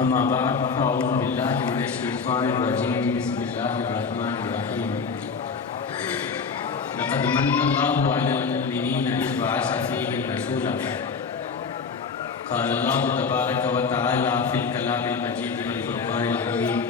أما بعد فأعوذ بالله من الشيطان الرجيم بسم الله الرحمن الرحيم لقد من الله على المؤمنين إذ بعث فيهم رسولا قال الله تبارك وتعالى في الكلام المجيد والفرقان الحميد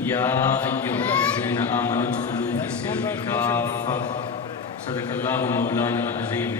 يا أيها الذين آمنوا ادخلوا في السلم كافة صدق الله مولانا العظيم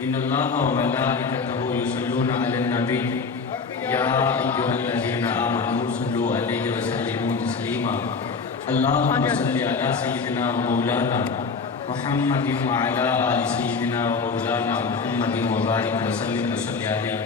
إن الله وملائكته يصلون على النبي يا أيها الذين آمنوا صلوا عليه وسلموا تسليما اللهم صل على سيدنا ومولانا محمد وعلى آل سيدنا ومولانا محمد وبارك وسلم وصل عليه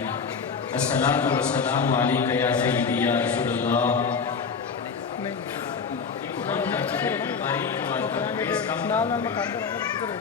الصلاة والسلام عليك يا سيدي يا رسول الله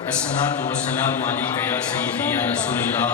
الصلاة والسلام عليك يا سيدي يا رسول الله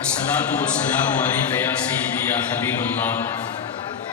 الصلاة والسلام عليك يا سيدي يا حبيب الله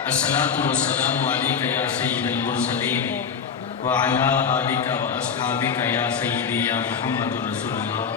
الصلاة والسلام عليك يا سيد المرسلين وعلى آلك وأصحابك يا سيدي يا محمد رسول الله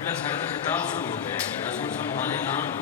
بلا سارے خطاب شروع ہوتے ہیں رسول صلی اللہ علیہ وسلم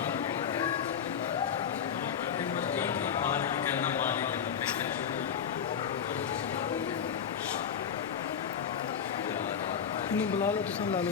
انہیں بلا لو تو سن لا لو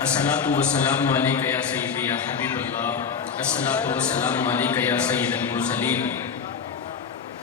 الصلاة والسلام علیکہ یا سیدی یا حبیب اللہ الصلاة والسلام علیکہ یا سید المرسلین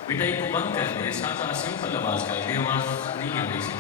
بیٹا ایک کو بند کر دے ساتھ سمپل آواز کر دے آواز نہیں آ رہی سی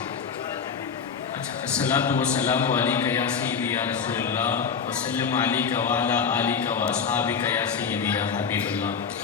اچھا الصلاة والسلام علیکہ یا سیدی یا رسول اللہ وسلم علیکہ وعلا آلیکہ واصحابکہ یا سیدی یا حبیب اللہ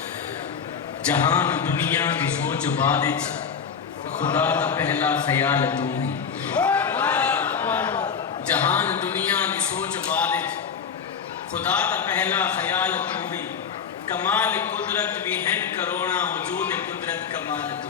جہان دنیا کی سوچ بادج خدا کا پہلا خیال تو ہی جہان دنیا کی سوچ بادج خدا کا پہلا خیال تو ہی کمال قدرت بھی ہے کروڑا وجود قدرت کمال تو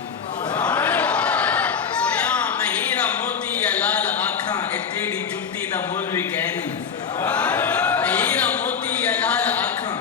سنیا مہیرہ موتی یا لال آنکھاں اے تیری جُتی دا مولوی کہنی مہیرہ موتی یا لال آنکھاں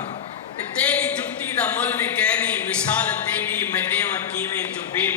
اے تیری جُتی دا مولوی کہنی مثال تیری میں دیوہ کیویں جو بے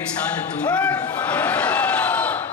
مثال تو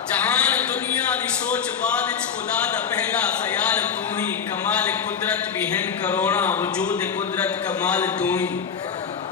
جہان دنیا دی سوچ بادج خدا دا پہلا خیال تو ہی کمال قدرت بھی ہے کروڑا وجود قدرت کمال تو ہی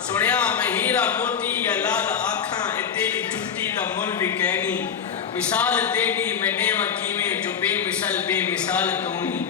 سنیا مہیرہ موتی یا لال آنکھاں اے تیری جُتی دا مولوی کہنی مثال تیری میں دیوہ کیویں جو بے مثال تو ہی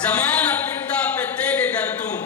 زمانہ پندہ پہ تیرے در تو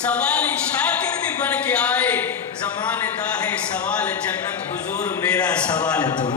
سوالی شاکر بھی بن کے آئے زمانے دا ہے سوال جنت حضور میرا سوال تو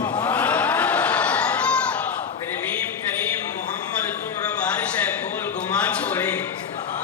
میرے میم کریم محمد تم رب ہر شے گول گما چھوڑے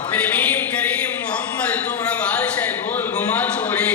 میرے میم کریم محمد تم رب ہر شے گول گما چھوڑے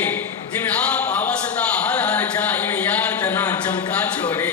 جم آپ حوثدہ ہر جائے میں یار دنا چمکا چھوڑے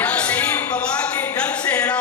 یاسین بابا کے گھر سہرا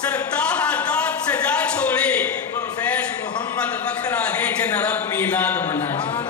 سرتاہا داد سجا چھوڑے پروفیس محمد وکرہ ہے جن رب میلاد منا چھوڑے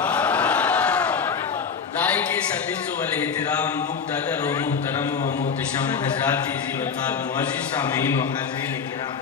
لائق صدیق والاحترام مقتدر و محترم و محتشم حضرات عزیز وقار معزز سامعین و حاضرین کرام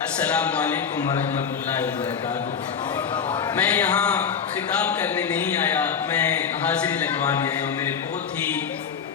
السلام علیکم ورحمۃ اللہ وبرکاتہ میں یہاں خطاب کرنے نہیں آیا میں حاضری لگوانے آیا ہوں میرے بہت ہی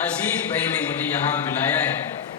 عزیز بھائی نے مجھے یہاں بلایا ہے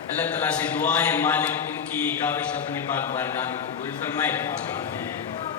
اللہ تعالیٰ سے دعا ہے مالک ان کی کاوش اپنی پاک بارگاہ میں قبول فرمائے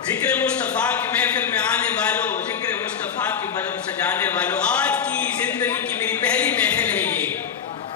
ذکر مصطفیٰ کی محفل میں آنے والوں ذکر مصطفیٰ کی بزم سجانے والوں آج کی زندگی کی میری پہلی محفل ہے یہ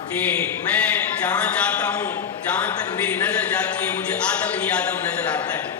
کہ میں جہاں جاتا ہوں جہاں تک میری نظر جاتی ہے مجھے آدم ہی آدم نظر آتا ہے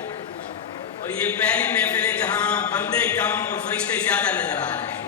اور یہ پہلی محفل ہے جہاں بندے کم اور فرشتے زیادہ نظر آ رہے ہیں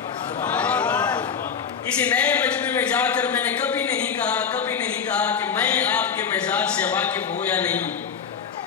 کسی نئے مجمع میں جا کر میں نے کبھی نہیں کہا کہ میں آپ کے مزاج سے واقف ہوں یا نہیں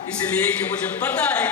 اس لیے کہ مجھے پتا ہے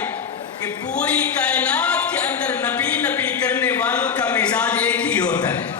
کہ پوری کائنات کے اندر نبی کرنے والوں کا مزاج ایک ہی ہوتا ہے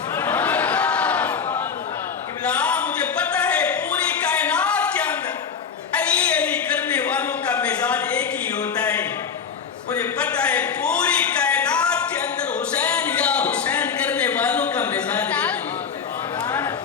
مجھے پتا ہے پوری کائنات کے اندر علی کرنے والوں کا مزاج ایک ہی ہوتا ہے مجھے پتا ہے پوری کائنات کے اندر حسین یا حسین کرنے والوں کا مزاج ایک ہی ہوتا ہے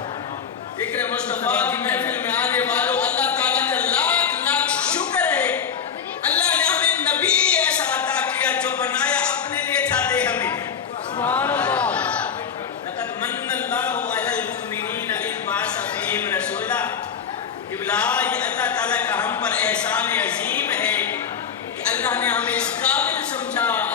ذکر مصطفیٰ کی محفل میں آنے والوں اللہ تعالیٰ کا لاکھ شکر ہے اللہ نے ہمیں نبی ایسا عطا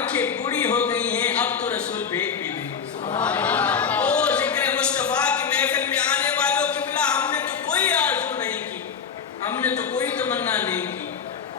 آنکھیں بوڑھی ہو گئی ہیں، اب تو رسول بھیج بھی نہیں۔ او ذکر مصطفیٰ کی محفل میں آنے والوں قبلہ، ہم نے تو کوئی آرزو نہیں کی، ہم نے تو کوئی تمنا نہیں کی،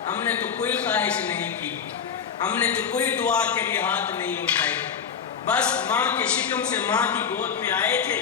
ہم نے تو کوئی خواہش نہیں کی، ہم نے تو کوئی دعا کے لیے ہاتھ نہیں اٹھائے، بس ماں کے شکم سے ماں کی گود میں آئے تھے۔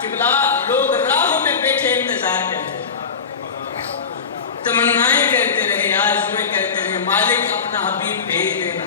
قبلہ لوگ راہوں میں بیٹھے انتظار کرتے رہے، تمنائیں کرتے رہے، آرزویں کرتے رہے، مالک اپنا حبیب بھیج دینا۔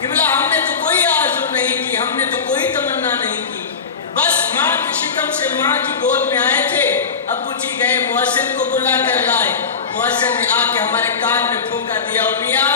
قبلہ ہم نے تو کوئی آرزو نہیں کی، ہم نے تو کوئی تمنا نہیں کی، بس ماں کی شکم سے ماں کی گود میں آئے تھے۔ ابو جی گئے مؤذن کو بلا کر لائے، مؤذن نے آ کے ہمارے کان میں پھونکا دیا، میاں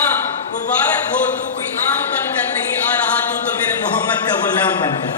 مبارک ہو، تو کوئی عام بن کر نہیں آ رہا، تو میرے محمد کا غلام بن کر۔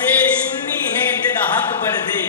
جے سنی ہے تیرا حق بڑھ دے،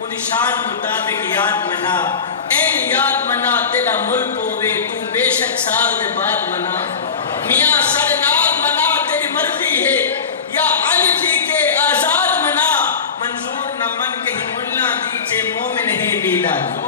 ان شان مطابق یاد منا، این یاد منا تیرا ملک ہوئے، تو بے شک سال دے بعد منا، میاں سرناد منا تیری مرضی ہے، یا علی تھی کے آزاد منا، منظور نہ من کہیں ملنا دیجے، مومن ہے میلاد۔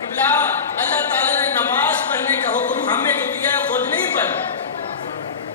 قبلہ اللہ تعالیٰ نے نماز پڑھنے کا حکم ہمیں تو دیا ہے، خود نہیں پڑھ۔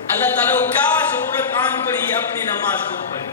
اللہ تعالیٰ کو کیا ضرورت آن پڑی اپنی نماز کو پڑھی؟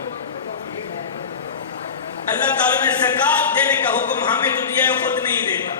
اللہ تعالیٰ نے زکوٰۃ دینے کا حکم ہمیں تو دیا ہے، خود نہیں دیتا۔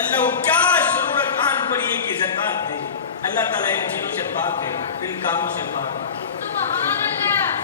اللہ کو کیا ضرورت آن پڑی ہے کہ زکوٰۃ دے؟ اللہ تعالیٰ ان چیزوں سے پاک ہے، ان کاموں سے پاک ہے۔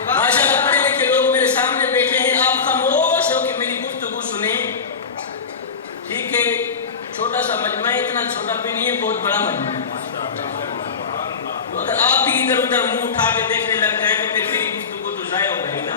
ماشاءاللہ پڑھے لکھے لوگ میرے سامنے بیٹھے ہیں، آپ خاموش ہو کہ میری گفتگو سنیں۔ ٹھیک ہے، چھوٹا سا مجمع ہے، اتنا چھوٹا بھی نہیں ہے، بہت بڑا مجمع ہے۔ تو اگر آپ بھی ادھر ادھر منہ اٹھا کے دیکھنے لگ جائیں تو پھر میری گفتگو تو ضائع ہو گئی نا۔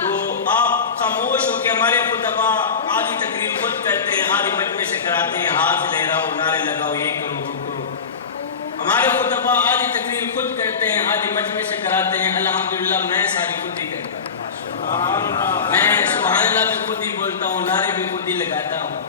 تو آپ خاموش ہو کہ ہمارے خطبہ آدھی تقریر خود کرتے ہیں، آدھی مجمع سے کراتے ہیں، ہاتھ لہراؤ، نعرے لگاؤ، یہ کرو وہ کرو۔ ہمارے خطبہ آدھی تقریر خود کرتے ہیں، آدھی مجمع سے کراتے ہیں۔ الحمدللہ میں ساری خود ہی کرتا ہوں، میں سبحان اللہ بھی خود ہی بولتا ہوں، نعرے بھی خود ہی لگاتا ہوں۔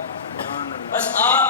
بس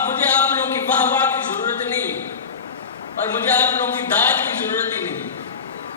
مجھے آپ لوگوں کی واہ واہ کی ضرورت نہیں، اور مجھے آپ لوگوں کی داد کی ضرورت ہی نہیں،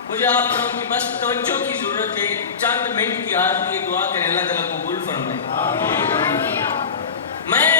مجھے آپ لوگوں کی بس توجہ کی ضرورت ہے۔ چند منٹ کی آپ کی دعا کریں، اللہ تعالیٰ قبول فرمائے۔ میں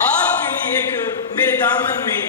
آپ کے لیے ایک میرے دامن میں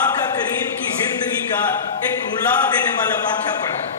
آقا کریم کی زندگی کا ایک رلا دینے والا واقعہ پڑھا ہے۔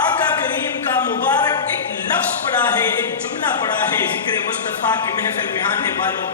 آقا کریم کا مبارک ایک لفظ پڑھا ہے، ایک جملہ پڑھا ہے ذکر مصطفیٰ کی محفل میں آنے والوں۔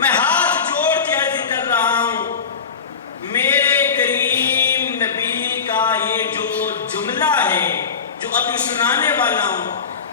میں ہاتھ جوڑ کے عرض کر رہا ہوں، میرے کریم نبی کا یہ جو جملہ ہے جو ابھی سنانے والا ہوں،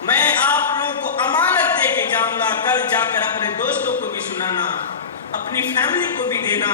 میں آپ لوگوں کو امانت دے کے جاؤں گا، کل جا کر اپنے دوستوں کو بھی سنانا، اپنی فیملی کو بھی دینا۔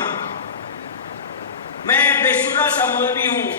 میں بے سرا سا مولوی ہوں،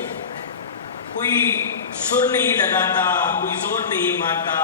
کوئی سر نہیں لگاتا، کوئی زور نہیں مارتا۔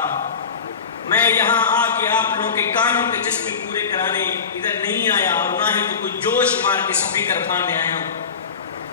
میں یہاں آ کے آپ لوگوں کے کانوں کے چشمے پورے کرانے ادھر نہیں آیا، اور نہ ہی تو کوئی جوش مار کے سپیکر پھاڑنے آیا ہوں۔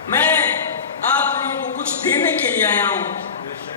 میں آپ لوگوں کو کچھ دینے کے لیے آیا ہوں۔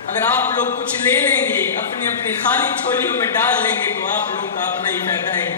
اگر آپ لوگ کچھ لے لیں گے، اپنی اپنی خالی جھولیوں میں ڈال لیں گے، تو آپ لوگوں کا اپنا ہی فائدہ ہے،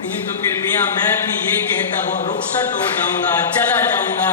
نہیں تو پھر میاں میں بھی یہ کہتا ہوں رخصت ہو جاؤں گا، چلا جاؤں گا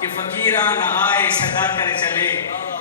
کہ فقیراں نہ آئے صدا کر چلے،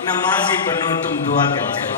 نمازی بنو تم دعا کر چلے۔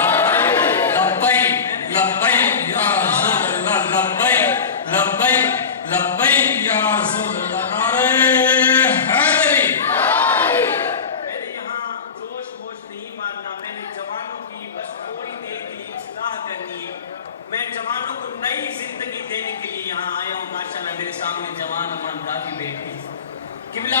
قبلہ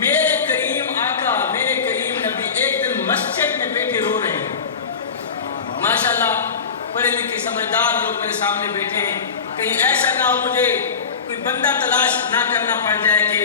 میرے کریم آقا، میرے کریم نبی ایک دن مسجد میں بیٹھے رو رہے ہیں۔ ماشاءاللہ پڑھے لکھے سمجھدار لوگ میرے سامنے بیٹھے ہیں، کہیں ایسا نہ ہو مجھے کوئی بندہ تلاش نہ کرنا پڑ جائے کہ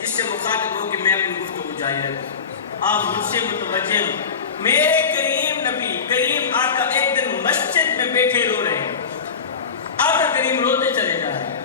جس سے مخاطب ہو کہ میں اپنی گفتگو جاری رکھوں۔ آپ مجھ سے متوجہ ہوں، میرے کریم نبی کریم آقا ایک دن مسجد میں بیٹھے رو رہے ہیں۔ آقا کریم روتے چلے جا رہے ہیں،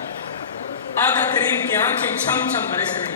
آقا کریم کی آنکھیں چھم چھم برس رہی ہیں،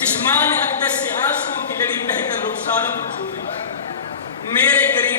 چشمان اقدس سے آنسوں کی لڑی بہ کر رخساروں کو چھو رہی ہے۔ میرے کریم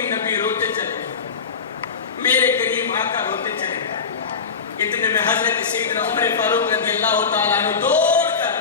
سیدنا عمر فاروق رضی اللہ تعالیٰ عنہ دوڑ کر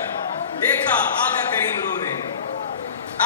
دیکھا آقا کریم رو رہے ہیں.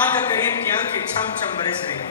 آقا کریم کی آنکھیں چھم چھم برس رہی ہیں,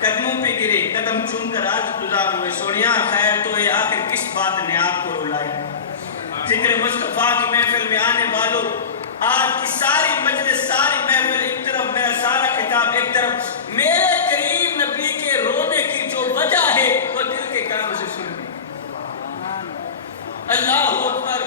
قدموں پہ گرے, قدم چوم کر آج گزار ہوئے. سونیا خیر تو یہ آخر کس بات نے آپ کو رلائی؟ ذکر مصطفیٰ کی محفل میں آنے والوں, آج کی ساری مجلس, ساری محفل ایک طرف, میرا سارا خطاب ایک طرف, میرے کریم نبی کے رونے کی جو وجہ ہے وہ دل کے کانوں سے سنیں. اللہ اکبر.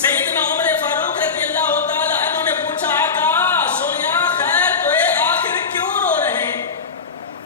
سیدنا عمر فاروق رضی اللہ تعالیٰ عنہ نے پوچھا آقا سونیا خیر تو اے آخر کیوں رو رہے ہیں؟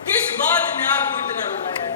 کس بات نے آپ کو اتنا رلایا ہے؟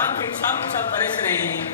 آنکھیں چھم چھم برس رہی ہیں.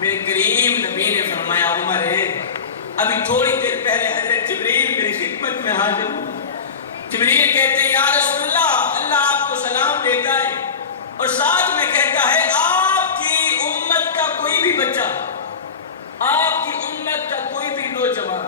میرے کریم نبی نے فرمایا عمر ابھی تھوڑی دیر پہلے حضرت جبریل میری خدمت میں حاضر ہو. جبریل کہتے ہیں یا رسول اللہ, اللہ آپ کو سلام دیتا ہے اور ساتھ میں کہتا ہے آپ کی امت کا کوئی بھی بچہ, آپ کی امت کا کوئی بھی نوجوان,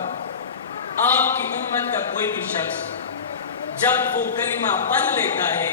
آپ کی امت کا کوئی بھی شخص جب وہ کلمہ پڑھ لیتا ہے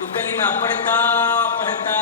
تو کلمہ پڑھتا پڑھتا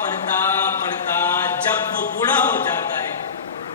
پڑھتا پڑھتا جب وہ بوڑھا ہو جاتا ہے,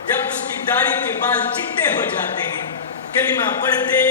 جب اس کی داڑھی کے بال چٹے ہو جاتے ہیں, کلمہ پڑھتے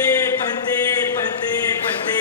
پڑھتے پڑھتے پڑھتے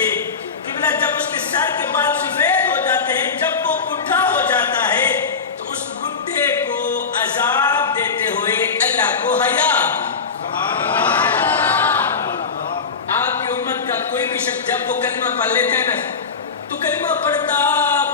قبلہ جب اس کے سر کے بال سفید ہو جاتے ہیں, جب وہ بوڑھا ہو جاتا ہے تو اس بڈھے کو عذاب دیتے ہوئے اللہ کو حیا. آپ کی امت کا کوئی بھی شخص جب وہ کلمہ پڑھ لیتے ہیں نا تو کلمہ پڑھتا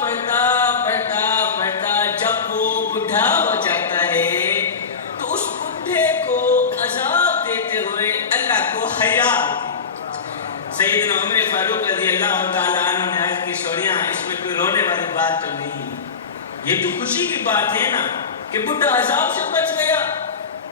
پڑھتا پڑھتا پڑھتا جب وہ بوڑھا ہو جاتا ہے تو اس بڈھے کو عذاب دیتے ہوئے اللہ کو حیا. سیدنا عمر فاروق رضی اللہ تعالیٰ عنہ نے عرض کی سونیا اس میں کوئی رونے والی بات تو نہیں, یہ تو خوشی کی بات ہے نا کہ بڈھا عذاب سے بچ گیا,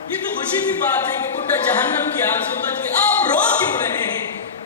یہ تو خوشی کی بات ہے کہ بڈھا جہنم کی آگ سے بچ گیا, آپ رو کیوں رہے ہیں؟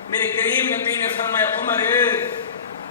میرے کریم نبی نے فرمایا عمر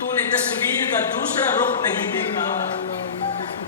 تو نے تصویر کا دوسرا رخ نہیں دیکھا.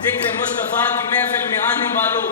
ذکر مصطفیٰ کی محفل میں آنے والوں,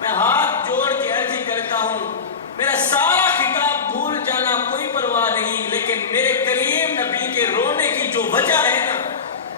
میں ہاتھ جوڑ کے عرضی کرتا ہوں, میرا سارا خطاب بھول جانا کوئی پرواہ نہیں, لیکن میرے کریم نبی کے رونے کی جو وجہ ہے نا,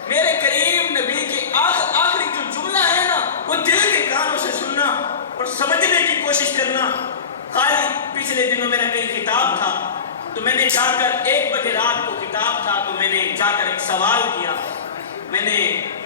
میرے کریم نبی کے آخری جو جملہ ہے نا, وہ دل کے کانوں سے سننا اور سمجھنے کی کوشش کرنا. خالی پچھلے دنوں میرا کئی کتاب تھا تو میں نے جا کر 1 بجے رات کو کتاب تھا تو میں نے جا کر ایک سوال کیا. میں نے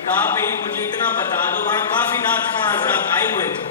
کہا بھئی مجھے اتنا بتا دو, وہاں کافی نعت خواں حضرات آئے ہوئے تھے,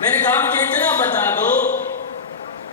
میں نے کہا مجھے اتنا بتا دو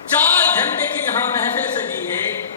4 گھنٹے کی یہاں محفل سجی ہے,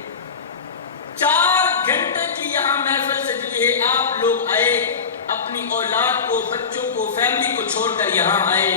4 گھنٹے کی یہاں محفل سجی ہے, آپ لوگ آئے اپنی اولاد کو, بچوں کو, فیملی کو چھوڑ کر یہاں آئے,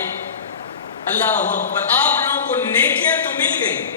اللہ اکبر, آپ لوگوں کو نیکیاں تو مل گئی,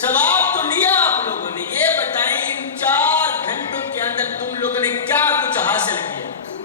ثواب تو لیا آپ لوگوں نے. یہ بتائیں ان 4 گھنٹوں کے اندر تم لوگوں نے کیا کچھ حاصل کیا؟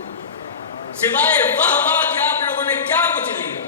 سوائے واہ واہ کے آپ لوگوں نے کیا کچھ لیا؟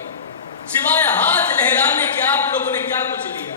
سوائے ہاتھ لہرانے کے آپ لوگوں نے کیا کچھ لیا؟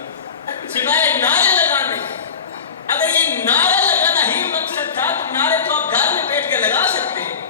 سوائے نعرے لگانے. اگر یہ نعرہ لگانا ہی مقصد تھا تو نعرے تو آپ گھر میں بیٹھ کے لگا سکتے ہیں.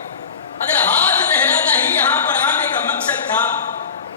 اگر ہاتھ لہرانا ہی یہاں پر آنے کا مقصد تھا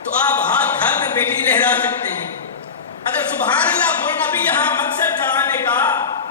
تو آپ ہاتھ گھر میں بیٹھ کے لہرا سکتے ہیں. اگر سبحان اللہ بولنا بھی یہاں مقصد تھا آنے کا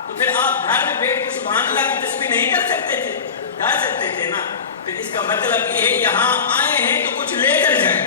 تو پھر آپ گھر میں بیٹھ کے سبحان اللہ کی تسبیح نہیں کر سکتے تھے؟ کر سکتے تھے نا. پھر اس کا مطلب یہ ہے یہاں آئے ہیں تو کچھ لے کر جائیں,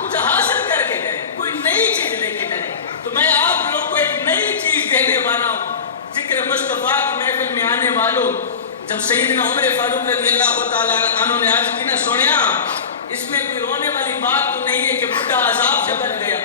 کچھ حاصل کر کے جائیں, کوئی نئی چیز لے کے جائیں. تو میں آپ لوگوں کو ایک نئی چیز دینے والا ہوں. ذکر مصطفیٰ کی محفل میں آنے والوں, جب سیدنا عمر فاروق رضی اللہ تعالیٰ عنہ نے عرض کی نا سونیا اس میں کوئی رونے والی بات تو نہیں ہے کہ بڈھا عذاب سے بچ گیا,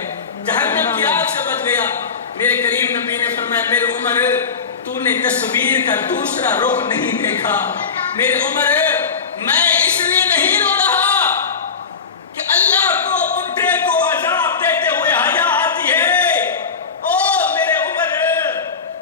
جہنم کی آگ سے بچ گیا. میرے کریم نبی نے فرمایا میرے عمر تو نے تصویر کا دوسرا رخ نہیں دیکھا. میرے عمر میں اس لیے نہیں رو رہا کہ اللہ کو بڈھے کو عذاب دیتے ہوئے حیا آتی ہے. او میرے عمر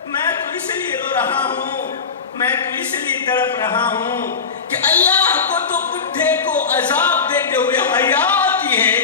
میں تو اس لیے رو رہا ہوں, میں تو اس لیے تڑپ رہا ہوں کہ اللہ کو تو بڈھے کو عذاب دیتے ہوئے حیا آتی ہے,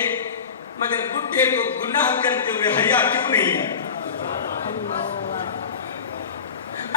مگر بڈھے کو گناہ کرتے ہوئے حیا کیوں نہیں ہے؟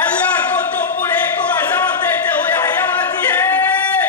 اللہ کو تو بڑھے کو عذاب دیتے ہوئے حیا آتی ہے.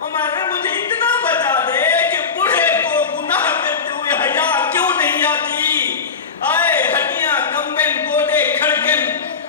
عمر مجھے اتنا بتا دے کہ بڑھے کو گناہ کرتے ہوئے حیا کیوں نہیں آتی؟ آئے ہڈیاں کمبن گوڑے کھڑکن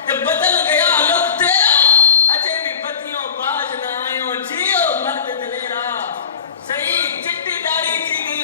کہ بدل گیا لوگ تیرا, اچھے بھی پتیوں باز نہ آئیوں جیو مرد دلیرا. صحیح چٹی داڑھی تھی گئی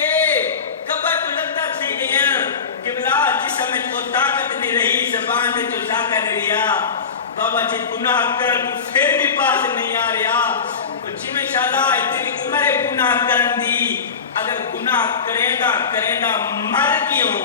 گناہ کر تو پھر بھی باز نہیں آ رہا جی میں شالا تیری عمر گناہ کرن دی اگر گناہ کریں دا مر گیوں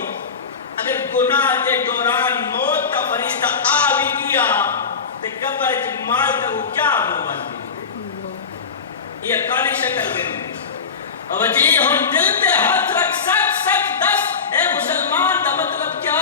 اگر گناہ کے دوران موت کا فرشتہ آ بھی گیا تو قبر جمال کا وہ کیا موت دی یہ کالی شکل کریں اور جی ہم دل تے ہاتھ رکھ سچ سچ دس اے مسلمان دا مطلب کیا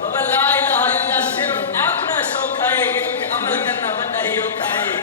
بابا لا الہ الا صرف آنکھنا سوکھا ہے کہ عمل کرنا بڑا ہی ہوتا ہے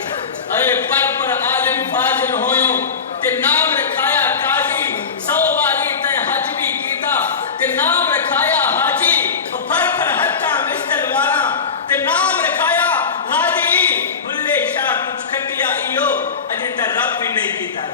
اے پر عالم فاضل ہوئوں تے نام رکھایا قاضی 100 والی تے حج بھی کیتا تے نام رکھایا حاجی پر حجاں مستل والا تے نام رکھایا غازی بلے شاہ کچھ کھٹیا ایو اجے تے رب بھی نہیں کیتا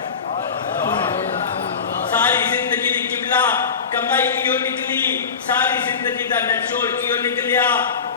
ساری زندگی دی قبلہ کمائی ایو نکلی ساری زندگی دا نچوڑ ایو نکلیا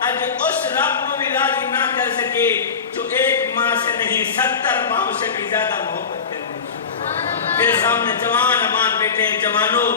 اج اس رب کو بھی راضی نہ کر سکے جو ایک ماں سے نہیں 70 ماں سے بھی زیادہ محبت کرتے ہیں میرے سامنے جوان امان بیٹھے ہیں جوانوں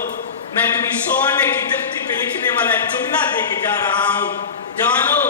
میں تمہیں سونے کی تختی پہ لکھنے والا جملہ دے کے جا رہا ہوں جوانوں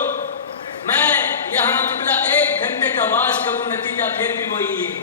میں یہاں قبلہ 1 گھنٹے کا واز کروں نتیجہ پھر بھی وہی ہے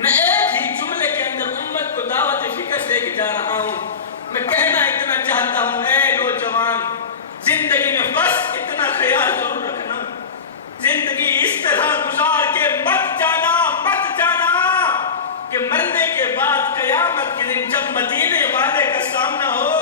میں ایک ہی جملے کے اندر امت کو دعوت فکر دے کے جا رہا ہوں میں کہنا اتنا چاہتا ہوں اے نوجوان زندگی میں بس اتنا خیال ضرور رکھنا زندگی اس طرح گزار کے مت جانا کہ مرنے کے بعد قیامت کے دن جب مدینے والے کا سامنا ہو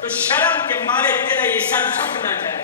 تو شرم کے مارے تیرا یہ سر جھک نہ جائے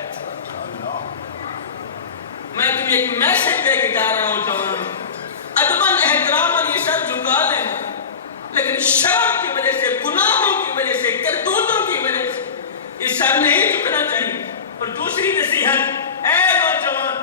میں تمہیں ایک میسج دے کے جا رہا ہوں جوان ادباً احتراماً یہ سر جھکا لینا لیکن شرم کی وجہ سے گناہوں کی وجہ سے کرتوتوں کی وجہ سے یہ سر نہیں جھکنا چاہیے اور دوسری نصیحت اے نوجوان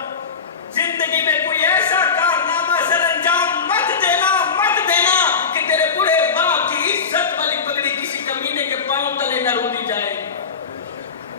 زندگی میں کوئی ایسا کارنامہ سر انجام مت دینا کہ تیرے بڑے باپ کی عزت والی پگڑی کسی کمینے کے پاؤں تلے نہ روٹی جائے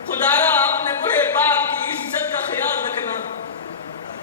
خدا را اپنے بڑے باپ کی عزت کا خیال رکھنا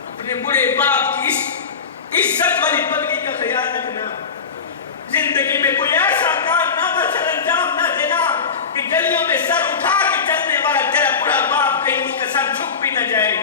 اپنے بڑے باپ کی عزت والی پگڑی کا خیال رکھنا زندگی میں کوئی ایسا کارنامہ سر انجام نہ دینا کہ گلیوں میں سر اٹھا کے چلنے والا تیرا بڑا باپ کہیں اس کا سر جھک بھی نہ جائے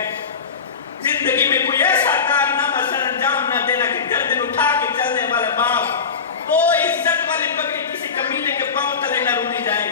زندگی میں کوئی ایسا کارنامہ سر انجام نہ دینا کہ گردن اٹھا کے چلنے والا باپ وہ عزت والی پگڑی کسی کمینے کے پاؤں تلے نہ روٹی جائے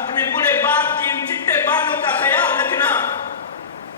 اپنے بڑے باپ کی ان چٹے بالوں کا خیال رکھنا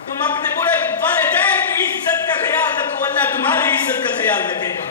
تم اپنے بڑے والدین کی عزت کا خیال رکھو اللہ تمہاری عزت کا خیال رکھے گا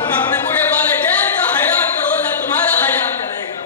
تم اپنے بڑے والدین کا حیا کرو اللہ تمہارا حیا کرے گا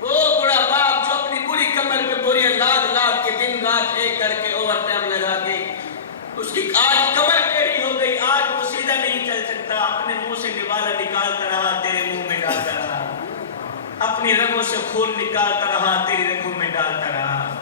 وہ بڑا باپ جو اپنی بڑی کمر پہ بوریاں لاد کے دن رات ایک کر کے اوور ٹائم لگا کے اس کی آج کمر ٹیڑھی ہو گئی آج وہ سیدھا نہیں چل سکتا اپنے منہ سے نوالا نکالتا رہا تیرے منہ میں ڈالتا رہا اپنی رگوں سے خون نکالتا رہا تیری رگوں میں ڈالتا رہا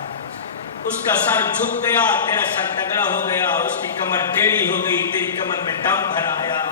اس کا سر جھک گیا تیرا سر تگڑا ہو گیا اس کی کمر ٹیڑھی ہو گئی تیری کمر میں دم بھر آیا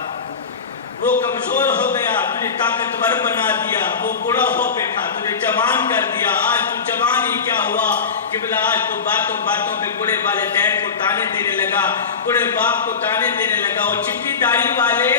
وہ کمزور ہو گیا تجھے طاقتور بنا دیا وہ بڑا ہو بیٹھا تجھے جوان کر دیا آج تو جوان ہی کیا ہوا کہ بلا آج تو باتوں پہ بڑے والدین کو تانے دینے لگا بڑے باپ کو تانے دینے لگا وہ چٹی داڑھی والے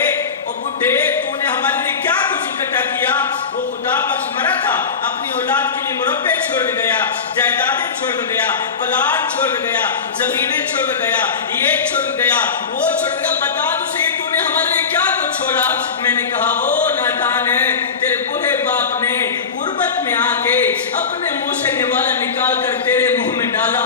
وہ بڈھے تو نے ہمارے لیے کیا کچھ اکٹھا کیا وہ خدا بخش مرا تھا اپنی اولاد کے لیے مربع چھوڑ گیا جائیدادیں چھوڑ گیا پلاٹ چھوڑ گیا زمینیں چھوڑ گیا یہ چھوڑ گیا وہ چھوڑ گیا بتا تو صحیح تو نے ہمارے لیے کیا کچھ چھوڑا میں نے کہا وہ نادان ہے تیرے بڑے باپ نے غربت میں آ کے اپنے منہ سے نوالا نکال کر تیرے منہ میں ڈالا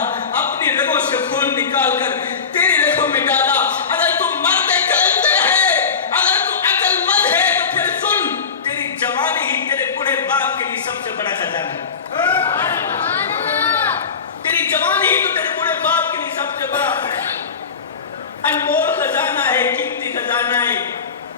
اپنی رگوں سے خون نکال کر تیری رگوں میں ڈالا اگر تم مرد کلندر ہے اگر تم عقل مند ہے تو پھر سن تیری جوانی ہی تیرے بڑے باپ کے لیے سب سے بڑا خزانہ ہے تیری جوانی ہی تو تیرے بڑے باپ کے لیے سب سے بڑا انمول خزانہ ہے قیمتی خزانہ ہے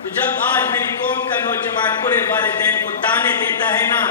تو جب آج میری قوم کا نوجوان بڑے والدین کو تانے دیتا ہے نا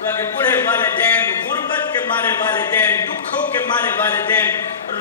تو اگر بڑے والدین غربت کے مارے والدین دکھوں کے مارے والدین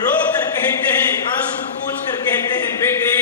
رو کر کہتے ہیں آنسو پوچھ کر کہتے ہیں بیٹے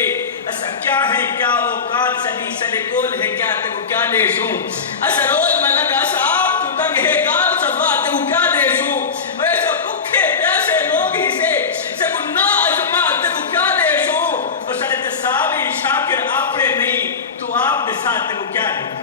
ایسا کیا ہے کیا اوقات سلی سلے کول ہے کیا تے وہ کیا دے سوں ایسا روز میں لگا ایسا آپ تو تنگ ہے گال صفا تے وہ کیا دے سوں ایسا بکھے پیاسے لوگ ہی سے سکو نا اجماع تے وہ کیا دے سوں اور سرت صحابی شاکر آپڑے نہیں تو آپ نے ساتھ تے وہ کیا دے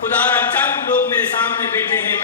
خدا را چند لوگ میرے سامنے بیٹھے ہیں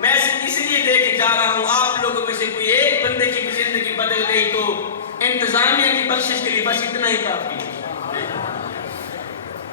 میں اس لیے دے کے جا رہا ہوں آپ لوگوں میں سے بدل گئی تو انتظامیہ کی بخشش کے لیے بس اتنا ہی کافی ہے.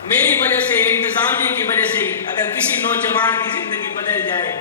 میری وجہ سے، انتظامیہ کی وجہ سے اگر کسی نوجوان کی زندگی بدل جائے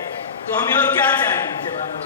تو ہمیں اور کیا چاہیے جوانوں.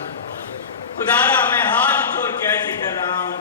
خدا را میں ہاتھ جوڑ کے عرض کر رہا ہوں،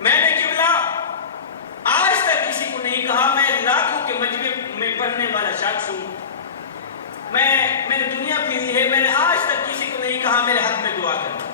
میں نے قبلہ آج تک کسی کو نہیں کہا، میں لاکھوں کے مجمع میں پڑھنے والا شخص ہوں، میں نے دنیا پھری ہے، میں نے آج تک کسی کو نہیں کہا میرے حق میں دعا کرنا.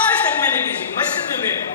آج تک میں نے کسی مسجد میں بیٹھا،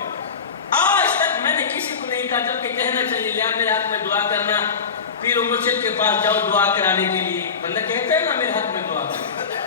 آج تک میں نے کسی کو نہیں کہا، جبکہ کہنا چاہیے لیا میرے حق میں دعا کرنا. پھر وہ مسجد کے پاس جاؤ دعا کرانے کے لیے، بندہ کہتا ہے نا میرے حق میں دعا کرنا.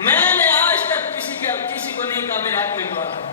میں نے آج تک کسی کو نہیں کہا میرے حق میں دعا کرنا.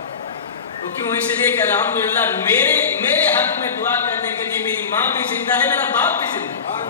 وہ کیوں؟ اس لیے کہ الحمدللہ میرے حق میں دعا کرنے کے لیے میری ماں بھی زندہ ہے، میرا باپ بھی زندہ ہے.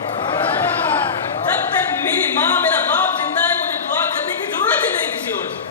جب تک میری ماں میرا باپ زندہ ہے مجھے دعا کرنے کی ضرورت ہی نہیں کسی اور سے.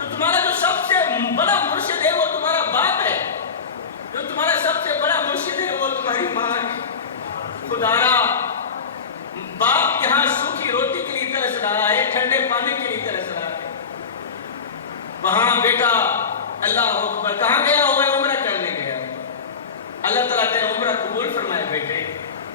تو تمہارا جو سب سے بڑا مرشد ہے وہ تمہارا باپ ہے، جو تمہارا سب سے بڑا مرشد ہے وہ تمہاری ماں ہے. خدارا باپ یہاں سوکھی روٹی کے لیے ترس رہا ہے، ٹھنڈے پانی کے لیے ترس رہا ہے، وہاں بیٹا اللہ اکبر کہاں گیا ہوا ہے؟ عمرہ کرنے گیا. اللہ تعالیٰ تیرا عمرہ قبول فرمائے بیٹے،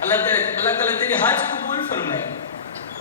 اللہ تعالیٰ تیری حج قبول فرمائے.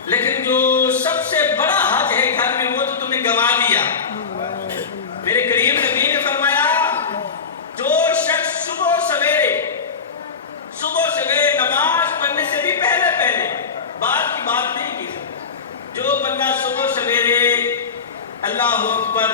لیکن جو سب سے بڑا حج ہے گھر میں وہ تو تم نے گنوا دیا. میرے کریم نبی نے فرمایا جو شخص صبح سویرے نماز پڑھنے سے بھی پہلے بات کی بات نہیں کی سکتا، جو بندہ صبح سویرے اللہ اکبر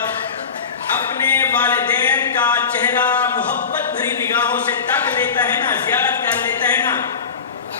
اپنے والدین کا چہرہ محبت بھری نگاہوں سے تک لیتا ہے نا، زیارت کر لیتا ہے نا،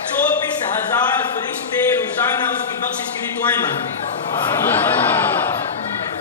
24,000 فرشتے روزانہ اس کی بخشش کے لیے دعائیں مانگتے ہیں.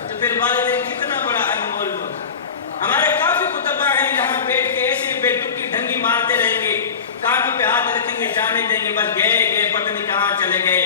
تو پھر والدین کتنا بڑا انمول وقت. ہمارے کافی کتبہ ہیں جہاں بیٹھ کے ایسے بے تکی ڈھنگی مارتے رہیں گے، کانوں پہ ہاتھ رکھیں گے، جانے دیں گے، بس گئے پتہ نہیں کہاں چلے گئے،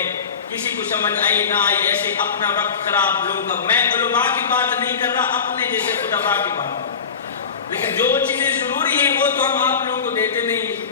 کسی کو سمجھ آئی نہ آئی، ایسے اپنا وقت خراب لوگوں کا. میں علماء کی بات نہیں کر رہا، اپنے جیسے خطباء کی بات. لیکن جو چیزیں ضروری ہیں وہ تو ہم آپ لوگوں کو دیتے نہیں.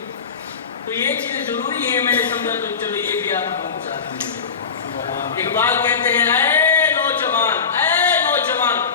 تو یہ چیزیں ضروری ہیں، میں نے سمجھا تو چلو یہ بھی آپ لوگوں کو ساتھ میں. اقبال کہتے ہیں اے نوجوان.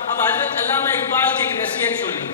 اب حضرت علامہ اقبال کی ایک نصیحت سنی.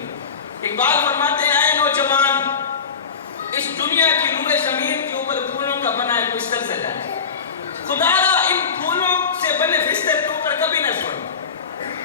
اقبال فرماتے ہیں اے نوجوان، اس دنیا کی روئے زمین کے اوپر پھولوں کا بنا ایک بستر سجا ہے. خدا را ان پھولوں سے بنے بستر کے اوپر کبھی نہ سوئے.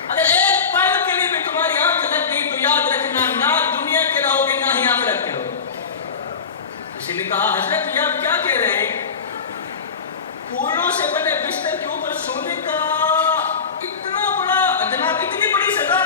اگر ایک پل کے لیے بھی تمہاری آنکھ لگ گئی تو یاد رکھنا نہ دنیا کے رہو گے نہ ہی آخرت کے رہو گے. کسی نے کہا حضرت یہ آپ کیا کہہ رہے ہیں؟ پھولوں سے بنے بستر کے اوپر سونے کا اتنا بڑا جناب، اتنی بڑی سزا.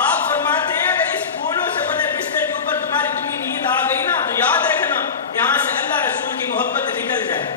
آپ فرماتے ہیں اگر اس پھولوں سے بنے بستر کے اوپر تمہیں نیند آ گئی نا تو یاد رکھنا یہاں سے اللہ رسول کی محبت نکل جائے.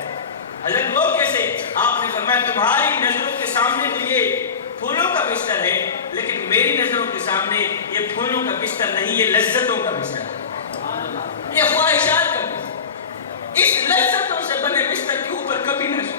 حضرت وہ کیسے؟ آپ نے فرمایا تمہاری نظروں کے سامنے تو یہ پھولوں کا بستر ہے، لیکن میری نظروں کے سامنے یہ پھولوں کا بستر نہیں، یہ لذتوں کا بستر ہے، یہ خواہشات کا بستر. اس لذتوں سے بنے بستر کے اوپر کبھی نہ سو.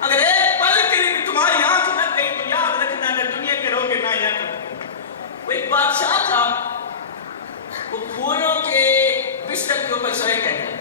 اگر ایک پل کے لیے بھی تمہاری آنکھ لگ گئی تو یاد رکھنا نہ دنیا کے رہو گے نہ یہاں کے. وہ ایک بادشاہ تھا، وہ پھولوں کے بستر کے اوپر سوئے کہتا ہے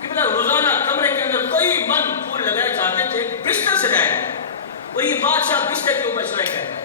کہ مطلب روزانہ کمرے کے اندر کوئی من پھول لگانا چاہتے تھے، بستر سجائے. اور یہ بادشاہ بستر کے اوپر سوئے کہتا ہے.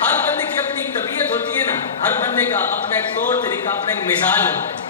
ہر بندے کی اپنی طبیعت ہوتی ہے نا، ہر بندے کا اپنا ایک طور طریقہ، اپنا ایک مزاج ہوتا ہے.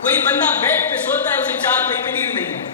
کوئی بندہ بیڈ پہ سوتا ہے اسے چار پائی پہ نیند نہیں آتی.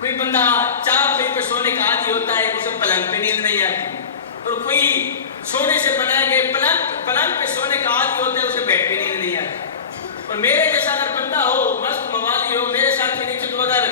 کوئی بندہ چار پائی پہ سونے کا عادی ہوتا ہے اسے پلنگ پہ نیند نہیں آتی. اور کوئی سونے سے بنائے گئے پلنگ پہ سونے کا عادی ہوتا ہے اسے بیڈ پہ نیند نہیں آتی. اور میرے جیسا اگر بندہ ہو، مست موالی ہو، میرے ساتھ کے نیچے تو اگر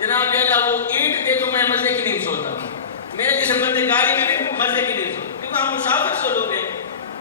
جناب اللہ وہ اینٹ دے تو میں مزے کی نیند سوتا ہوں. میرے جیسے بندے گاڑی میں بھی مزے کی نیند سوتا، کیونکہ ہم مسافر سو لوگ ہیں.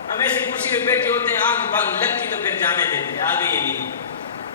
ہم ایسے کرسی پہ بیٹھے ہوتے ہیں، آنکھ لگتی تو پھر جانے دیتے ہیں آگے. یہ نہیں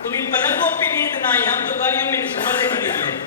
تمہیں پلنگوں پہ نیند نہ آئی، ہم تو گاڑیوں میں مزے کی نیند لیں،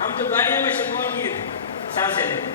ہم تو گاڑیوں میں سکون کی سانسیں لیتے.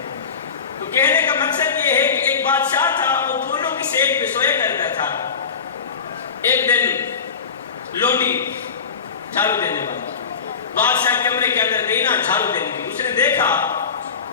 تو کہنے کا مقصد یہ ہے کہ ایک بادشاہ تھا، وہ پھولوں کی سیٹ پہ سویا کرتا تھا. ایک دن لوٹی جھاڑو دینے والا بادشاہ کمرے کے اندر گئی نا جھاڑو دینے کی. اس نے دیکھا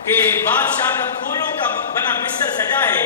کہ بادشاہ کا پھولوں کا بنا بستر سجا ہے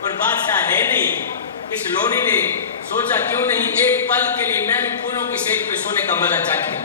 اور بادشاہ ہے نہیں. اس لونی نے سوچا کیوں نہیں ایک پل کے لیے میں بھی پھولوں کی سیٹ پہ سونے کا مزہ چاہیے.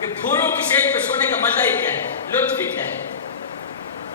کہ پھولوں کی سیٹ پہ سونے کا مزہ ہی کیا ہے، لطف ہی کیا ہے.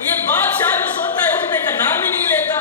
یہ بادشاہ جو سوتا ہے اٹھنے کا نام ہی نہیں لیتا.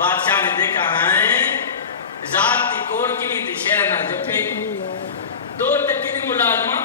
بادشاہ نے دیکھا ہیں ذات تی کوڑ کی لی تی شہرنا جپے 2 ٹکی دی ملازمہ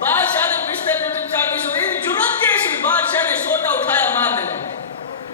بادشاہ نے بستر میں تو چاکی سوئی جرات کیسی بادشاہ نے سوٹا اٹھایا مار دے لگے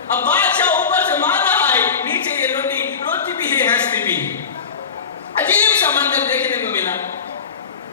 اب بادشاہ اوپر سے مار رہا ہے نیچے یہ روٹی بھی ہے ہنستی بھی ہے عجیب سا منظر دیکھنے کو ملا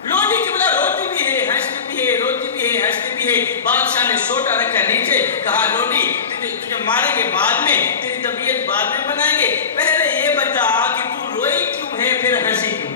لوٹی کی بلا روٹی بھی ہے ہنستی بھی ہے روٹی بھی ہے ہنستی بھی ہے بادشاہ نے سوٹا رکھا نیچے کہا لوٹی تجھے ماریں گے بعد میں تیری طبیعت بعد میں بنائیں گے پہلے یہ بتا کہ تو روئی کیوں ہے پھر ہنسی کیوں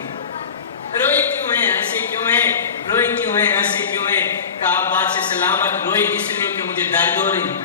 روئی کیوں ہے ہنسی کیوں ہے روئی کیوں ہے ہنسی کیوں ہے کہا بات سے سلامت روئی اس لیے کہ مجھے درد ہو رہی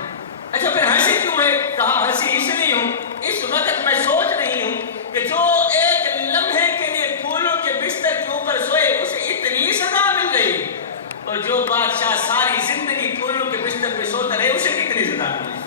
اچھا پھر ہنسی کیوں ہے کہا ہنسی اس لیے ہوں اس وقت میں سوچ رہی ہوں کہ جو ایک لمحے کے لیے پھولوں کے بستر کے اوپر سوئے اسے اتنی سزا مل گئی اور جو بادشاہ ساری زندگی پھولوں کے بستر پہ سوتا رہے اسے کتنی سزا ملی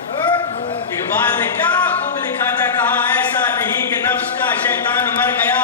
اقبال نے کیا خوب لکھا تھا کہا ایسا نہیں کہ نفس کا شیطان مر گیا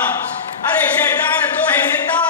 ارے شیطان تو ہے زندہ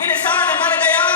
انسان مر گیا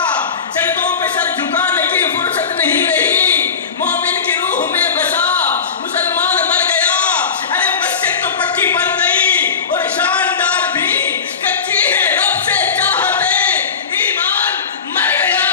سجدوں پہ سر جھکانے کی فرصت نہیں رہی مومن کی روح میں بسا مسلمان مر گیا ارے مسجد تو پکی بن گئی اور شاندار بھی کچی ہے رب سے چاہتے ایمان مر گیا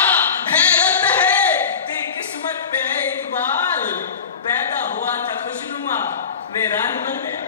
حیرت ہے تیری قسمت پہ ہے اقبال پیدا ہوا تھا خوشنما ویران بن گیا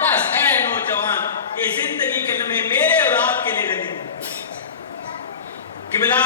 بس اے نوجوان یہ زندگی کے لمحے میرے اور آپ کے لیے لگے قبلہ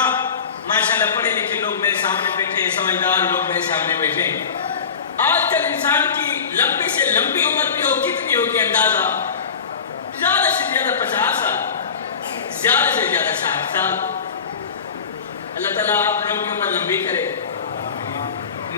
ماشاءاللہ پڑھے لکھے لوگ میرے سامنے بیٹھے سمجھدار لوگ میرے سامنے بیٹھے آج کل انسان کی لمبی سے لمبی عمر بھی ہو کتنی ہو کہ اندازہ زیادہ سے زیادہ 50 سال زیادہ سے زیادہ 60 سال اللہ تعالیٰ آپ لوگوں کی عمر لمبی کرے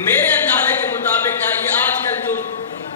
میرے اندازے کے مطابق یہ آج کل جو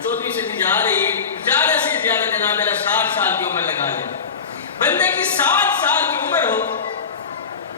24 سے جا رہی ہے زیادہ سے زیادہ جناب میرا 60 سال کی عمر لگا لیں بندے کی 60 سال کی عمر ہو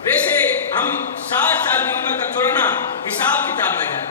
ویسے ہم 60 سال کی عمر کا تھوڑا نا حساب کتاب لگا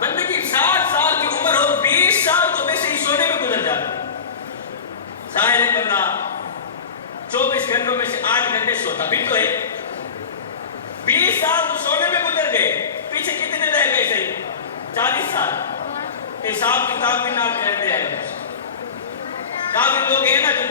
بندے کی 60 سال کی عمر ہو 20 سال تو ویسے ہی سونے میں گزر جاتا ظاہر ہے بندہ 24 گھنٹوں میں سے 8 گھنٹے سوتا بھی تو ہے 20 سال تو سونے میں گزر گئے پیچھے کتنے رہ گئے صحیح 40 سال حساب کتاب بھی نہ کہتے ہیں کافی لوگ ہیں نا جو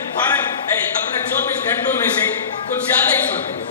اپنے 24 گھنٹوں میں سے کچھ زیادہ ہی سوتے ہیں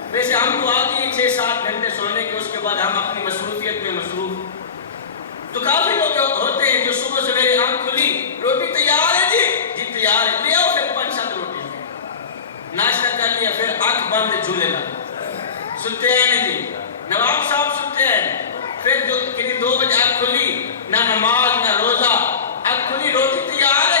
ویسے ہم کو آتی ہے 6-7 گھنٹے سونے کے اس کے بعد ہم اپنی مصروفیت میں مصروف تو کافی لوگ ہوتے ہیں جو صبح سویرے آنکھ کھلی روٹی تیار ہے جی تیار ہے لے آؤ پھر 5-7 روٹی ناشتہ کر لیا پھر آنکھ بند جھولے لگا سنتے ہیں نہیں جی نواب صاحب سنتے ہیں پھر جو کتنی 2 بجے آنکھ کھلی نہ نماز نہ روزہ آنکھ کھلی روٹی تیار ہے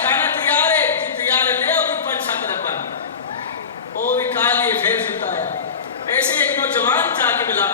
کھانا تیار ہے جی تیار ہے لے آؤ پھر 5-7 رقم وہ بھی کھا لیے پھر ستا ہے ایسے ایک نوجوان تھا کہ بلا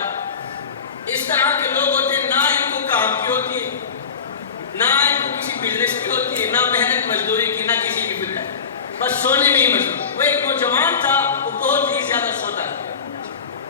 اس طرح کے لوگ ہوتے ہیں نہ ان کو کام کی ہوتی ہے نہ ان کو کسی بزنس کی ہوتی ہے نہ محنت مزدوری کی نہ کسی کی فکر بس سونے میں ہی مصروف وہ ایک نوجوان تھا وہ بہت ہی زیادہ سوتا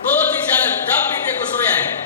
بہت ہی زیادہ جب بھی دیکھو سویا ہے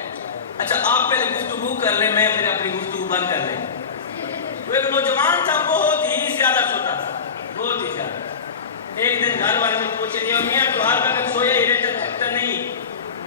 اچھا آپ پہلے گفتگو کر لیں میں پھر اپنی گفتگو بند کر لیں وہ ایک نوجوان تھا بہت ہی زیادہ سوتا تھا بہت ہی زیادہ ایک دن گھر والے نے پوچھے نہیں میاں تو ہر وقت سویا ہی رہتا تھکتا نہیں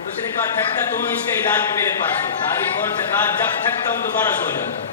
اس نے کہا تھکتا تو اس کا علاج بھی میرے پاس ہے ساری کون تھکا جب تھکتا ہوں دوبارہ سو جاتا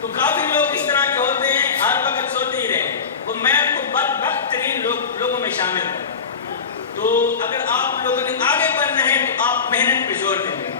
تو کافی لوگ اس طرح کے ہوتے ہیں ہر وقت سوتے ہی رہے وہ میں ان کو بدبخت ترین لوگوں میں شامل ہوں تو اگر آپ لوگوں نے آگے بڑھنا ہے تو آپ محنت پہ زور دیں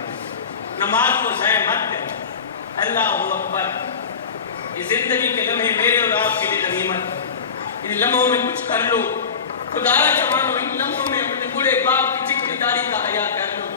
نماز کو ضائع مت کریں اللہ اکبر یہ زندگی کے لمحے میرے اور آپ کے لیے غنیمت ان لمحوں میں کچھ کر لو خدا را جوانو ان لمحوں میں اپنے بڑے باپ کی چکری داری کا حیا کر لو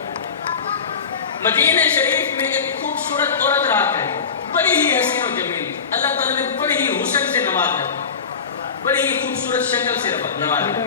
مدینہ شریف میں ایک خوبصورت عورت رہا ہے بڑی ہی حسین و جمیل اللہ تعالیٰ نے بڑی ہی حسن سے نوازا بڑی ہی خوبصورت شکل سے نوازا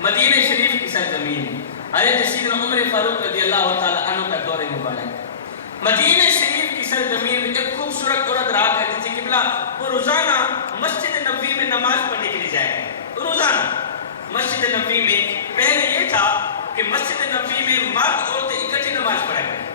مدینہ شریف کی سرزمین حضرت سیدنا عمر فاروق رضی اللہ تعالیٰ عنہ کا دور مبارک مدینہ شریف کی سرزمین میں ایک خوبصورت عورت رہا کرتی تھی قبلہ وہ روزانہ مسجد نبوی میں نماز پڑھنے کے لیے جائے روزانہ مسجد نبوی میں پہلے یہ تھا کہ مسجد نبوی میں مرد عورتیں اکٹھی نماز پڑھا کریں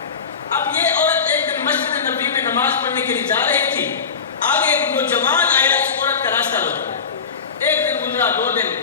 اب یہ عورت ایک دن مسجد نبوی میں نماز پڑھنے کے لیے جا رہی تھی آگے ایک نوجوان آیا اس عورت کا راستہ روکا ایک دن گزرا 2 دن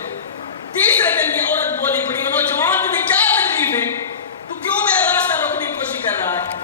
تیسرے دن یہ عورت بولی پڑی نوجوان تجھے کیا تکلیف ہے تو کیوں میرا راستہ روکنے کی کوشش کر رہا ہے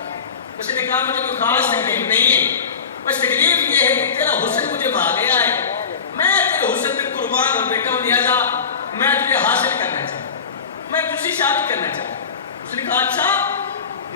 اس نے کہا مجھے کوئی خاص تکلیف نہیں ہے بس کہا اچھا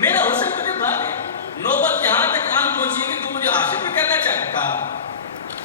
میرا حسن تجھے بھا گیا، نوبت یہاں تک آن پہنچی کہ تو مجھے عاشق بھی کرنا چاہتا۔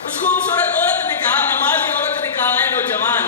اس خوبصورت عورت نے کہا، نمازی عورت نے کہا، اے نوجوان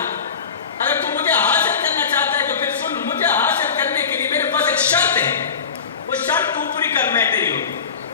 اگر تم مجھے حاصل کرنا چاہتا ہے تو پھر سن، مجھے حاصل کرنے کے لیے میرے پاس ایک شرط ہے، وہ شرط تو پوری کر میں تیری ہوں۔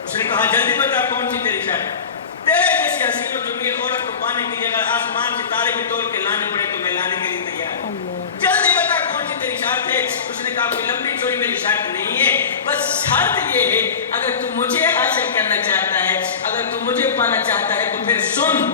اس نے کہا جلدی بتا کون سی تیری شرط؟ تیرے جیسی حسین و جمیل عورت کو پانے کے لیے اگر آسمان سے تارے بھی توڑ کے لانے پڑے تو میں لانے کے لیے تیار ہوں، جلدی بتا کون سی تیری شرط ہے؟ اس نے کہا کوئی لمبی چوڑی میری شرط نہیں ہے، بس شرط یہ ہے اگر تو مجھے حاصل کرنا چاہتا ہے، اگر تو مجھے پانا چاہتا ہے تو پھر سن،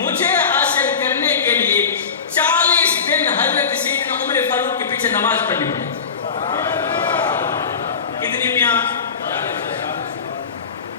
مجھے حاصل کرنے کے لیے 40 دن حضرت سیدنا عمر فاروق کے پیچھے نماز پڑھنی پڑے۔ کتنی میاں؟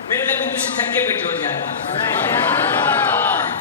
میرے لگوں کچھ تھکے بیٹھے ہو جاتا،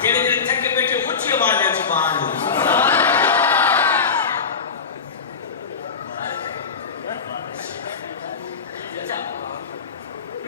جیڑے جیڑے تھکے بیٹھے اونچی آواز ہے سبحان اللہ۔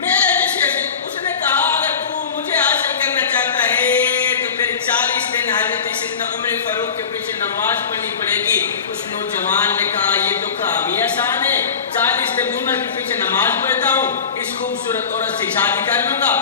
میرے جیسے اس نے کہا اگر تو مجھے حاصل کرنا چاہتا ہے تو پھر 40 دن حضرت سیدنا عمر فاروق کے پیچھے نماز پڑھنی پڑے گی۔ اس نوجوان نے کہا یہ تو کام ہی آسان ہے، 40 دن عمر کے پیچھے نماز پڑھتا ہوں، اس خوبصورت عورت سے شادی کر لوں گا،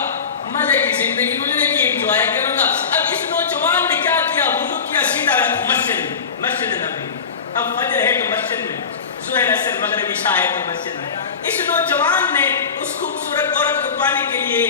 مزے کی زندگی گزرے گی، انجوائے کروں گا۔ اب اس نوجوان نے کیا کیا؟ وضو کیا، سیدھا مسجد نبی، اب فجر ہے تو مسجد میں، ظہر اثر مغرب عشاء ہے تو مسجد میں۔ اس نوجوان نے اس خوبصورت عورت کو پانے کے لیے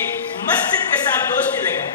مسجد کے ساتھ دوستی لگا،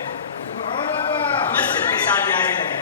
مسجد کے ساتھ یاری لگا۔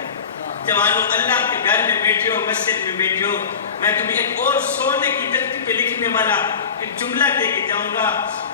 جوانوں اللہ کے گھر میں بیٹھے ہو، مسجد میں بیٹھے ہو، میں تمہیں ایک اور سونے کی تختی پہ لکھنے والا ایک جملہ دے کے جاؤں گا،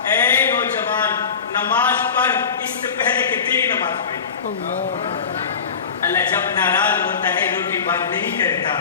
اے نوجوان نماز پڑھ اس سے پہلے کہ تیری نماز پڑھے۔ اللہ جب ناراض ہوتا ہے روٹی بند نہیں کرتا،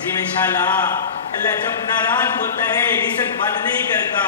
جی انشاءاللہ اللہ جب ناراض ہوتا ہے رزق بند نہیں کرتا،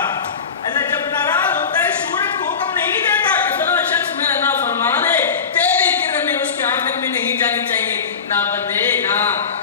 اللہ جب ناراض ہوتا ہے سورج کو حکم نہیں دیتا کہ فلاں شخص میرا نافرمان ہے، تیری کرنیں اس کے آنگن میں نہیں جانی چاہیے، نہ بندے نہ،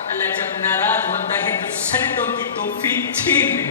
اللہ جب ناراض ہوتا ہے تو سجدوں کی توفیق چھین لے۔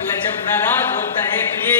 اللہ جب ناراض ہوتا ہے تو یہ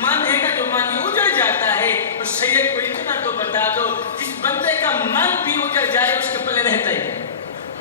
من ہے نا جو من اجڑ جاتا ہے، اور سید کو اتنا تو بتا دو جس بندے کا من بھی اجڑ جائے اس کے پلے رہتا ہی۔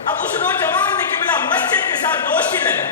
اب اس نوجوان نے قبلہ مسجد کے ساتھ دوستی لگا،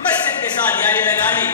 مسجد کے ساتھ یاری لگا لی،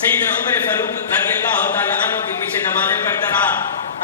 سیدنا عمر فاروق رضی اللہ تعالیٰ عنہ کے پیچھے نمازیں پڑھتا رہا۔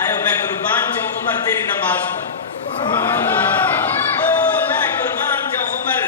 آئے میں قربان جاؤں عمر تیری نماز پر، میں قربان جاؤں عمر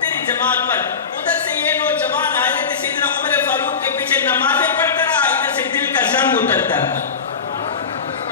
تیری جماعت پر۔ ادھر سے یہ نوجوان حضرت سیدنا عمر فاروق کے پیچھے نمازیں پڑھتا رہا، ادھر سے دل کا زنگ اترتا رہا،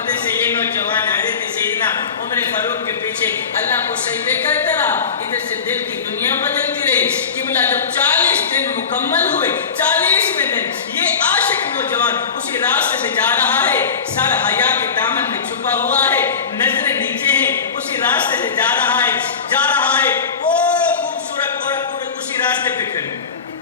ادھر سے یہ نوجوان حضرت سیدنا عمر فاروق کے پیچھے اللہ کو سجدے کرتا رہا، ادھر سے دل کی دنیا بدلتی رہی۔ قبلہ جب 40 دن مکمل ہوئے، 40ویں دن یہ عاشق نوجوان اسی راستے سے جا رہا ہے، سر حیا کے دامن میں چھپا ہوا ہے، نظریں نیچے ہیں، اسی راستے سے جا رہا ہے، وہ خوبصورت عورت اسی راستے پہ کھڑی،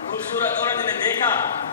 خوبصورت عورت نے دیکھا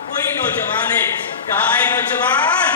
کوئی نوجوان ہے، کہا اے نوجوان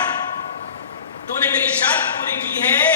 تو نے میری شرط پوری کی ہے،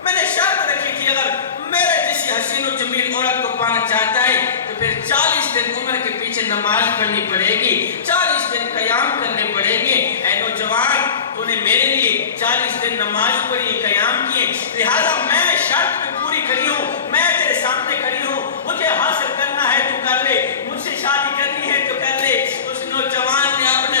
میں نے شرط رکھی تھی اگر میرے جیسی حسین و جمیل عورت کو پانا چاہتا ہے تو پھر 40 دن عمر کے پیچھے نماز پڑھنی پڑے گی، 40 دن قیام کرنے پڑے گے۔ اے نوجوان تو نے میرے لیے 40 دن نماز پڑھی، قیام کیے، لہذا میں شرط پہ پوری کھڑی ہوں، میں تیرے سامنے کھڑی ہوں، مجھے حاصل کرنا ہے تو کر لے، مجھ سے شادی کرنی ہے تو کر لے۔ اس نوجوان نے اپنے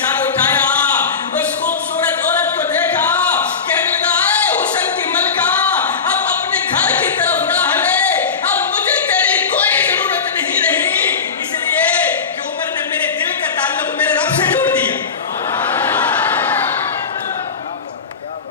سر اٹھایا، اس خوبصورت عورت کو دیکھا، کہنے لگا اے حسن کی ملکہ اب اپنے گھر کی طرف راہ لے، اب مجھے تیری کوئی ضرورت نہیں رہی، اس لیے کہ عمر نے میرے دل کا تعلق میرے رب سے جوڑ دیا۔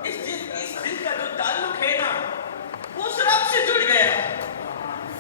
اس دل کا جو تعلق ہے نا وہ اس رب سے جڑ گیا،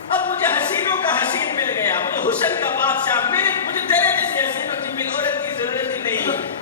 اب مجھے حسینوں کا حسین مل گیا، مجھے حسن کا بادشاہ، مجھے تیرے جیسے حسین و جمیل عورت کی ضرورت ہی نہیں۔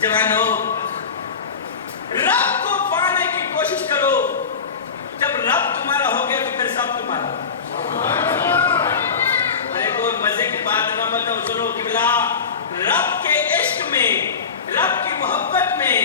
جوانو رب کو پانے کی کوشش کرو، جب رب تمہارا ہو گیا تو پھر سب تمہارا۔ اور ایک اور مزے کی بات نہ بتاؤ، سنو قبلہ، رب کے عشق میں، رب کی محبت میں،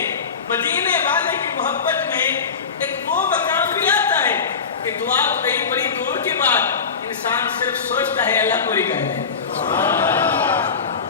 مدینے والے کی محبت میں ایک وہ مقام بھی آتا ہے کہ دعا تو کہیں بڑی دور کی بات، انسان صرف سوچتا ہے اللہ پوری کر دے۔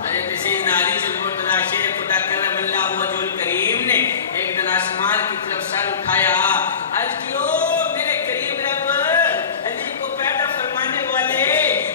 حضرت سیدنا علی المرتضیٰ شیخ خدا کرم اللہ وجہ الکریم نے ایک دن آسمان کی طرف سر اٹھایا، عرض کی او میرے کریم رب، علی کو پیدا فرمانے والے،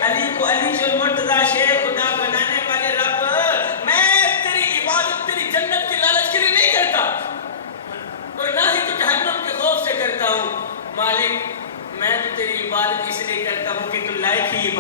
علی کو علی المرتضیٰ شیخ خدا بنانے والے رب،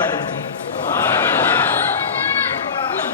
عبادت کی.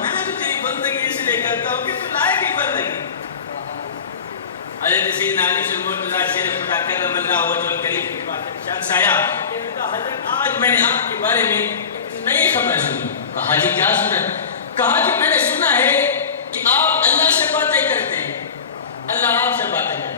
میں تو تیری بندگی اس لیے کرتا ہوں کہ تو لائق ہی بندگی. حضرت سیدنا علی مرتضیٰ شیخ خدا کرم اللہ وجہ الکریم کی بات ہے. شخص آیا کہ حضرت آج میں نے آپ کے بارے میں ایک نئی خبر سنی. کہا جی کیا سنا؟ کہا جی میں نے سنا ہے کہ آپ اللہ سے باتیں کرتے ہیں, اللہ آپ سے باتیں کرتے ہیں.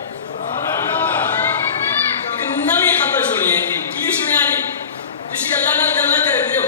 ایک نئی خبر سنی ہے کہ سنی آنی تسی اللہ نال گلاں کرتے ہو,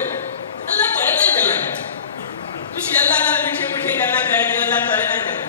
اللہ تھوڑے نال گلاں کرتے. تسی اللہ نال میٹھے میٹھے گلاں کرتے ہو, اللہ تھوڑے نال کرتے.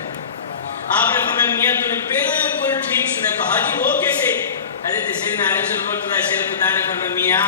آپ نے فرمایا میاں تو نے بالکل ٹھیک سنا. کہا جی وہ کیسے؟ حضرت سیدنا علی مرتضیٰ شیخ خدا نے فرمایا میاں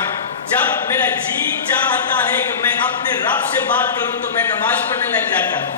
جب میرا جی چاہتا ہے کہ میں اپنے رب سے بات کروں تو میں نماز پڑھنے لگ جاتا ہوں,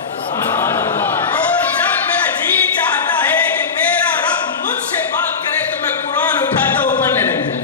اور جب میرا جی چاہتا ہے کہ میرا رب مجھ سے بات کرے تو میں قرآن اٹھاتا ہوں پڑھنے لگ جاتا ہوں.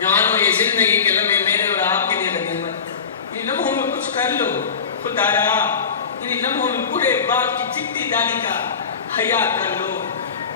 جوانوں یہ زندگی کے لمحے میرے اور آپ کے لیے لگے ہوئے, یہ لمحوں میں کچھ کر لو خدا را. ان لمحوں میں پورے باپ کی چٹی دانی کا حیا کر لو.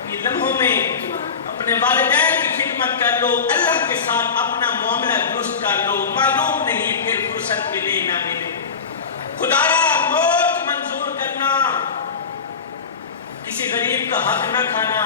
ان لمحوں میں اپنے والدین کی خدمت کر لو, اللہ کے ساتھ اپنا معاملہ درست کر لو. معلوم نہیں پھر فرصت ملے نہ ملے. خدا را موت منظور کرنا, کسی غریب کا حق نہ کھانا,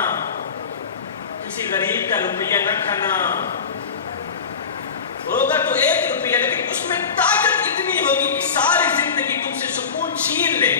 کسی غریب کا روپیہ نہ کھانا. ہوگا تو 1 روپیہ لیکن اس میں طاقت اتنی ہوگی کہ ساری زندگی تم سے سکون چھین لے,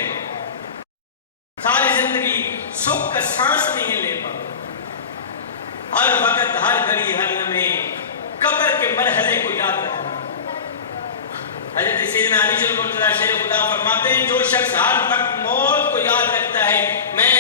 ساری زندگی سکھ کا سانس نہیں لے پا. ہر وقت ہر گھڑی ہر لمحے قبر کے مرحلے کو یاد رکھنا. حضرت سیدنا علی مرتضیٰ شیخ خدا فرماتے ہیں جو شخص ہر وقت موت کو یاد رکھتا ہے, میں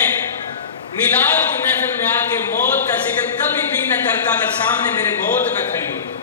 میلاد کی محفل میں آ کے موت کا ذکر کبھی بھی نہ کرتا اگر سامنے میرے موت نہ کھڑی ہوتی.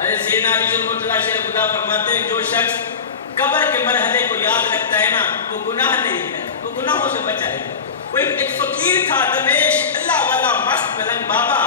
حضرت سیدنا علی مرتضیٰ شیخ خدا فرماتے ہیں جو شخص قبر کے مرحلے کو یاد رکھتا ہے نا وہ گناہ نہیں ہے, وہ گناہوں سے بچا رہے گا. وہ ایک فقیر تھا درویش اللہ والا مست ملنگ بابا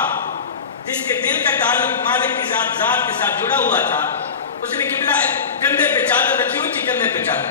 جس کے دل کا تعلق مالک کی ذات کے ساتھ جڑا ہوا تھا. اس نے قبلہ کندھے پہ چادر رکھی ہوئی تھی, کندھے پہ چادر,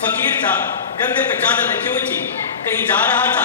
فقیر تھا, کندھے پہ چادر رکھی ہوئی تھی, کہیں جا رہا تھا.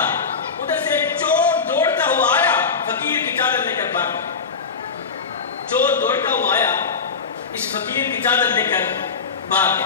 ادھر سے ایک چور دوڑتا ہوا آیا, فقیر کی چادر لے کر بھاگ. چور دوڑتا ہوا آیا, اس فقیر کی چادر لے کر بھاگ.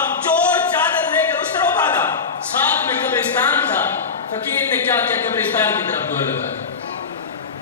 اب چور چادر لے کر اس طرف بھاگا, ساتھ میں قبرستان تھا. فقیر نے کیا کیا, قبرستان کی طرف دوڑ لگا.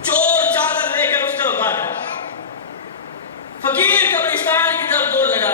چور چادر لے کر اس طرف بھاگا, فقیر قبرستان کی طرف دوڑ لگا.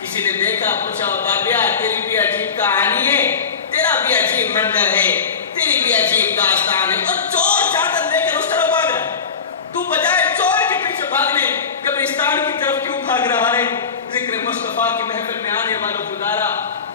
کسی نے دیکھا, پوچھا بابیا تیری بھی عجیب کہانی ہے, تیرا بھی عجیب منظر ہے, تیری بھی عجیب داستان ہے, اور چور چادر لے کر اس طرف بھاگا. تو بجائے چور کے پیچھے بھاگنے قبرستان کی طرف کیوں بھاگ رہا ہے؟ ذکر مصطفیٰ کی محفل میں آنے والوں خدارا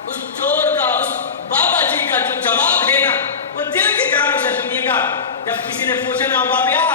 اس چور کا, اس بابا جی کا جو جواب ہے نا وہ دل کے کانوں سے سنیے گا. جب کسی نے پوچھا نا بابیا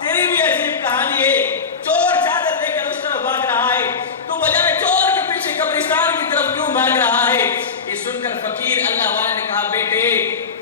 تیری بھی عجیب کہانی ہے, چور چادر لے کر اس طرف بھاگ رہا ہے, تو بجائے چور کے پیچھے قبرستان کی طرف کیوں بھاگ رہا ہے؟ یہ سن کر فقیر اللہ والے نے کہا بیٹے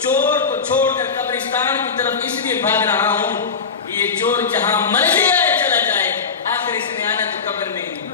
چور کو چھوڑ کر قبرستان کی طرف اس لیے بھاگ رہا ہوں, یہ چور جہاں مرضی آئے چلا جائے, آخر اس نے آنا تو قبر میں ہی.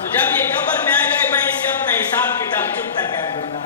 تو جب یہ قبر میں آئے گئے میں اسے اپنا حساب کتاب چکتا کر دوں گا.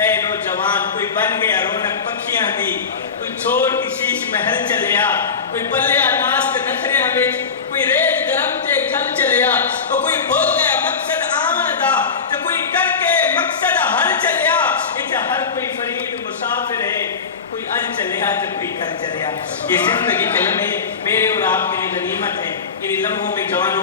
اے نوجوان کوئی بن گیا رونق پکھیاں دی, کوئی چھوڑ کی شیش محل چلیا, کوئی پلیا ناس تے نخرے ہمیں, کوئی ریت گرم تے کھل چلیا, اور کوئی بھول گیا مقصد آمن دا, تو کوئی کر کے مقصد حل چلیا. اتھا ہر کوئی فرید مسافر ہے, کوئی اج چلیا تو کوئی کل چلیا. یہ زندگی کے لمحے میرے اور آپ کے لیے غنیمت ہے. ان لمحوں میں جوانوں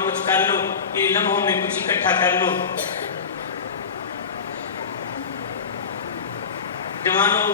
کچھ کر لو, ان لمحوں میں کچھ اکٹھا کر لو. جوانوں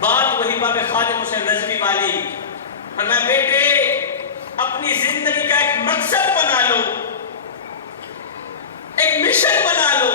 بات وہی باب خادم حسین رضوی والی, فرمایا بیٹے اپنی زندگی کا ایک مقصد بنا لو, ایک مشن بنا لو.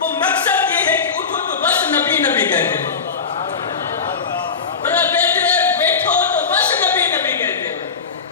وہ مقصد یہ ہے کہ اٹھو تو بس نبی نبی کہتے ہو, بیٹھو تو بس نبی نبی کہتے ہو.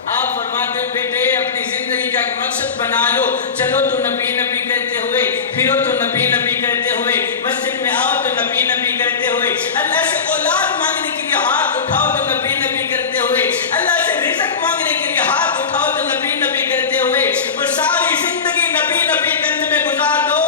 آپ فرماتے ہیں بیٹے اپنی زندگی کا ایک مقصد بنا لو, چلو تو نبی نبی کہتے ہوئے, پھرو تو نبی نبی کہتے ہوئے, مسجد میں آؤ تو نبی نبی کرتے ہوئے, اللہ سے اولاد مانگنے کے لیے ہاتھ اٹھاؤ تو نبی نبی کرتے ہوئے, اللہ سے رزق مانگنے کے لیے ہاتھ اٹھاؤ تو نبی نبی کرتے ہوئے, اور ساری زندگی نبی نبی گند میں گزار دو.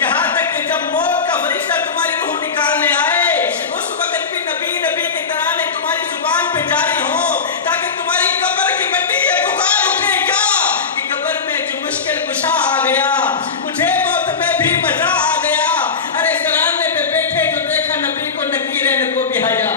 یہاں مزہ آ گیا. ارے سرانے پہ بیٹھے تو دیکھا نبی کو نکیرن کو بھی حیا.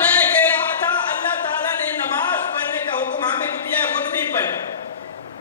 میں کہہ رہا تھا اللہ تعالیٰ نے نماز پڑھنے کا حکم ہمیں تو دیا ہے, خود نہیں پڑھ.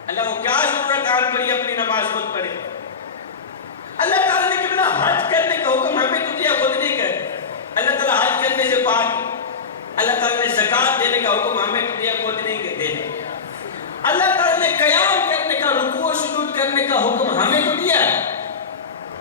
اللہ کو کیا ضرورت آن پڑی اپنی نماز خود پڑھے. اللہ تعالیٰ نے کتنا حج کرنے کا حکم ہمیں تو دیا, خود نہیں کر. اللہ تعالیٰ حج کرنے سے پاک. اللہ تعالیٰ نے زکوٰۃ دینے کا حکم ہمیں تو دیا, خود نہیں دینے. اللہ تعالیٰ نے قیام کرنے کا, رکوع و سجود کرنے کا حکم ہمیں تو دیا,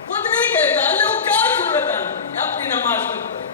خود نہیں کہتا. اللہ کو کیا ضرورت آن پڑی اپنی نماز خود پڑھے.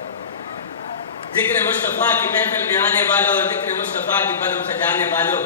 ذکر مصطفیٰ کی محفل میں آنے والوں, ذکر مصطفیٰ کی بدم سجانے والوں,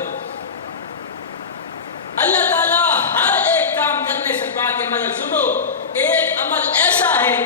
اللہ تعالیٰ ہر ایک کام کرنے سے پاک ہے. مگر سنو, ایک عمل ایسا ہے,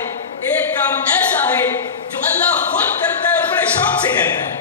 ایک کام ایسا ہے جو اللہ خود کرتا ہے اور بڑے شوق سے کرتا ہے.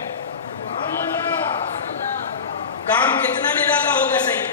کام کتنا نرالا ہوگا صحیح,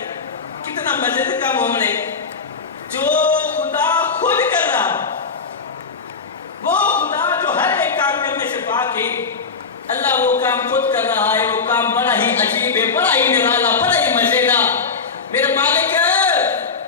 کتنا مزید کام ہونے, جو خدا خود کر رہا, وہ خدا جو ہر ایک کام کرنے سے پاک ہے, اللہ وہ کام خود کر رہا ہے. وہ کام بڑا ہی عجیب ہے, بڑا ہی نرالا, بڑا ہی مزیدار. میرے مالک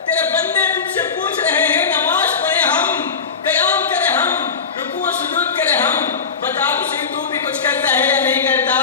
تیرے بندے تجھ سے پوچھ رہے ہیں, نماز پڑھیں ہم, قیام کریں ہم, رکوع و سجود کریں ہم, بتا تو صحیح تو بھی کچھ کرتا ہے یا نہیں کرتا.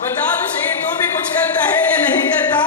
بتا تو صحیح تو بھی کچھ کرتا ہے یا نہیں کرتا.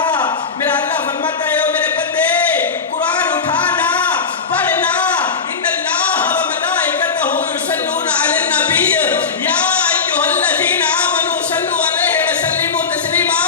میرا اللہ فرماتا ہے, او میرے بندے قرآن اٹھانا, پڑھنا. ان اللہ و ملائکتہ یصلون علی النبی یا ایھا الذین آمنوا صلوا علیہ وسلموا تسلیما.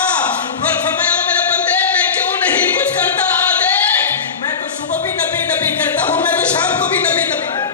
فرمایا میرے بندے میں کیوں نہیں کچھ کرتا. دیکھ میں تو صبح بھی نبی نبی کرتا ہوں, میں تو شام کو بھی نبی نبی کرتا ہوں.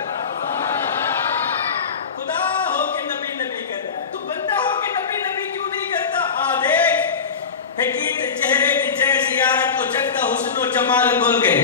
خدا ہو کے نبی نبی کر رہا ہے, تو بندہ ہو کے نبی نبی کیوں نہیں کرتا. دیکھ حقیقت چہرے کی جے زیارت کو جگتا حسن و جمال بول گئے.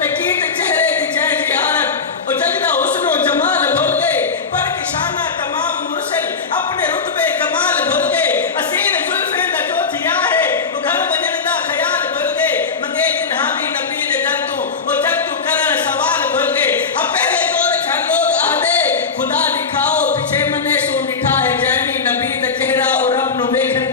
حقیقت چہرے کی جے زیارت کو جگتا حسن و جمال بول گئے. پر کشانہ تمام مرسل اپنے رتبے کمال بھول گئے. اسیر زلفیں نجو تھیا ہے, وہ گھر بجندہ خیال بھول گئے. منگے جنہاوی نبی دے در تو, وہ جگ تو کرن سوال بھول گئے. اب پہلے دور چھن لوگ آدے, خدا دکھاؤ پیچھے منے سو نٹھا ہے جینی نبی دا چہرہ اور رب نو ویکھن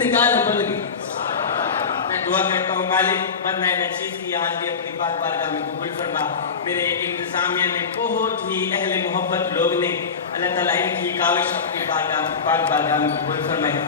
دی گل بھول گئی. میں دعا کرتا ہوں مالک بندہ نچیز کی آج بھی اپنی پاک بارگاہ میں قبول فرما. میرے انتظامیہ نے بہت ہی اہل محبت لوگ نے, اللہ تعالیٰ ان کی کاوش اپنی پاک بارگاہ میں قبول فرمائے.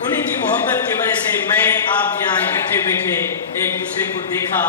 انہیں کی محبت کی وجہ سے میں آپ یہاں اکٹھے بیٹھے ایک دوسرے کو دیکھا,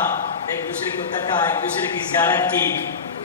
ایک دوسرے کو تکا, ایک دوسرے کی زیارت کی,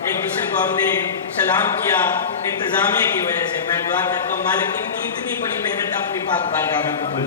ایک دوسرے کو ہم نے سلام کیا. انتظامیہ کی وجہ سے میں دعا کرتا ہوں مالک ان کی اتنی بڑی محنت اپنی پاک بارگاہ میں قبول.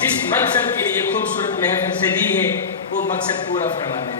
جس مقصد کے لیے خوبصورت محفل سجی ہے وہ مقصد پورا فرما دے.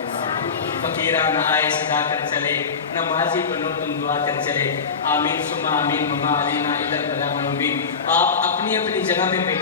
فقیران آئے صدا کر چلے, نمازی بنو تم دعا کر چلے. آمین ثم آمین وما علینا الا البلاغ المبین. آپ اپنی اپنی جگہ پہ بیٹھے.